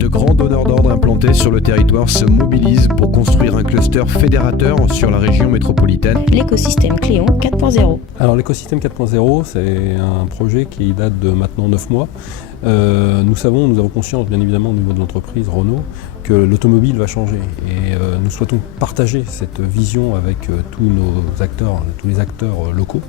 De grands donneurs d'ordre implantés sur le territoire se mobilisent pour construire un cluster fédérateur sur la région métropolitaine. L'écosystème Cléon 4.0. Alors l'écosystème 4.0, c'est un projet qui date de maintenant 9 mois. Nous avons conscience, bien évidemment, au niveau de l'entreprise Renault, que l'automobile va changer. Et nous souhaitons partager cette vision avec tous nos acteurs, tous les acteurs locaux.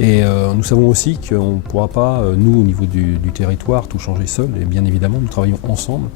Et nous savons aussi qu'on ne pourra pas, nous, au niveau du territoire, tout changer seul. Et bien évidemment, nous travaillons ensemble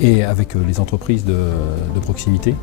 et avec les entreprises de proximité.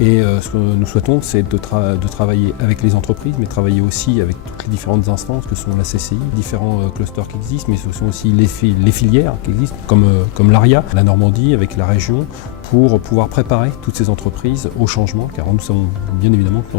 Et ce que nous souhaitons, c'est de travailler avec les entreprises, mais travailler aussi avec toutes les différentes instances que sont la CCI, différents clusters qui existent, mais ce sont aussi les filières qui existent, comme l'ARIA, la Normandie, avec la région, pour pouvoir préparer toutes ces entreprises au changement, car nous savons bien évidemment que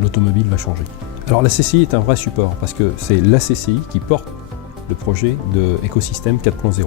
l'automobile va changer. Alors la CCI est un vrai support, parce que c'est la CCI qui porte le projet de écosystème 4.0.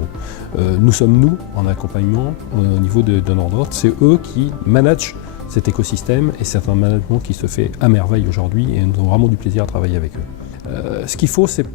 Nous sommes, nous, en accompagnement au niveau de donneurs d'ordre. C'est eux qui managent cet écosystème et c'est un management qui se fait à merveille aujourd'hui et nous avons vraiment du plaisir à travailler avec eux. Ce qu'il faut, c'est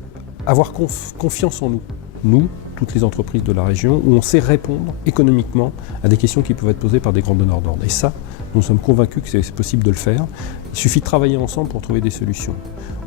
avoir confiance en nous. Nous, toutes les entreprises de la région, où on sait répondre économiquement à des questions qui peuvent être posées par des grands donneurs d'ordre. Et ça, nous sommes convaincus que c'est possible de le faire. Il suffit de travailler ensemble pour trouver des solutions.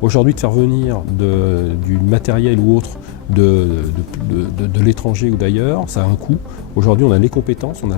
Aujourd'hui, de faire venir du matériel ou autre de l'étranger ou d'ailleurs, ça a un coût. Aujourd'hui, on a les compétences, on a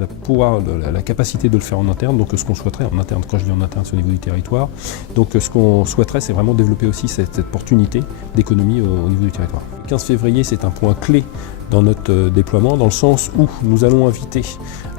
la capacité de le faire en interne. Donc ce qu'on souhaiterait, en interne, quand je dis en interne, c'est au niveau du territoire. Donc ce qu'on souhaiterait, c'est vraiment développer aussi cette opportunité d'économie au niveau du territoire. Le 15 février, c'est un point clé dans notre déploiement, dans le sens où nous allons inviter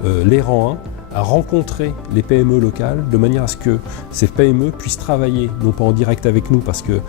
les rangs 1 à rencontrer les PME locales de manière à ce que ces PME puissent travailler, non pas en direct avec nous, parce que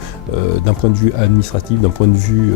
d'un point de vue administratif, d'un point de vue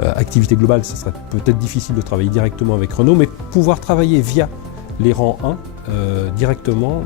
activité globale, ça serait peut-être difficile de travailler directement avec Renault, mais pouvoir travailler via les rangs 1 directement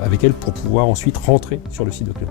avec elles pour pouvoir ensuite rentrer sur le site de Cléon.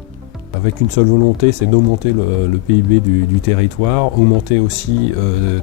Avec une seule volonté, c'est d'augmenter le PIB du territoire, augmenter aussi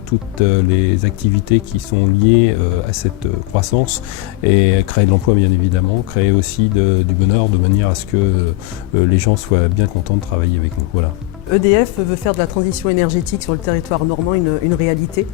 toutes les activités qui sont liées à cette croissance et créer de l'emploi bien évidemment, créer aussi du bonheur de manière à ce que les gens soient bien contents de travailler avec nous. Voilà. EDF veut faire de la transition énergétique sur le territoire normand une réalité.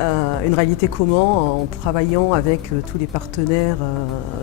Une réalité comment? En travaillant avec tous les partenaires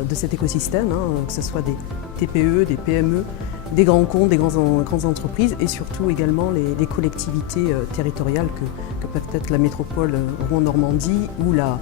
de cet écosystème, que ce soit des TPE, des PME, des grands comptes, des grandes entreprises et surtout également les collectivités territoriales que peuvent être la métropole Rouen-Normandie ou la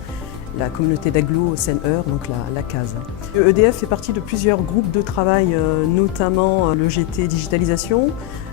communauté d'agglo Seine-Eure, donc la CASE. EDF fait partie de plusieurs groupes de travail, notamment le GT Digitalisation,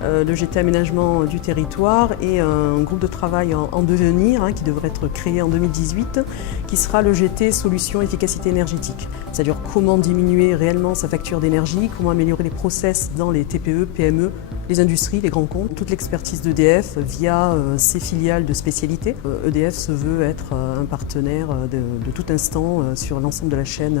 le GT Aménagement du territoire et un groupe de travail en devenir qui devrait être créé en 2018, qui sera le GT Solutions Efficacité Énergétique. C'est-à-dire comment diminuer réellement sa facture d'énergie, comment améliorer les process dans les TPE, PME, les industries, les grands comptes, toute l'expertise d'EDF via ses filiales de spécialité. EDF se veut être un partenaire de tout instant sur l'ensemble de la chaîne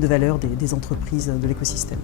de valeur des entreprises de l'écosystème.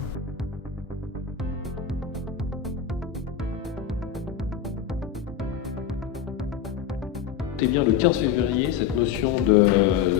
C'est bien le 15 février cette notion de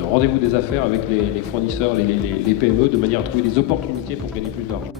rendez-vous des affaires avec les fournisseurs, les PME, de manière à trouver des opportunités pour gagner plus d'argent.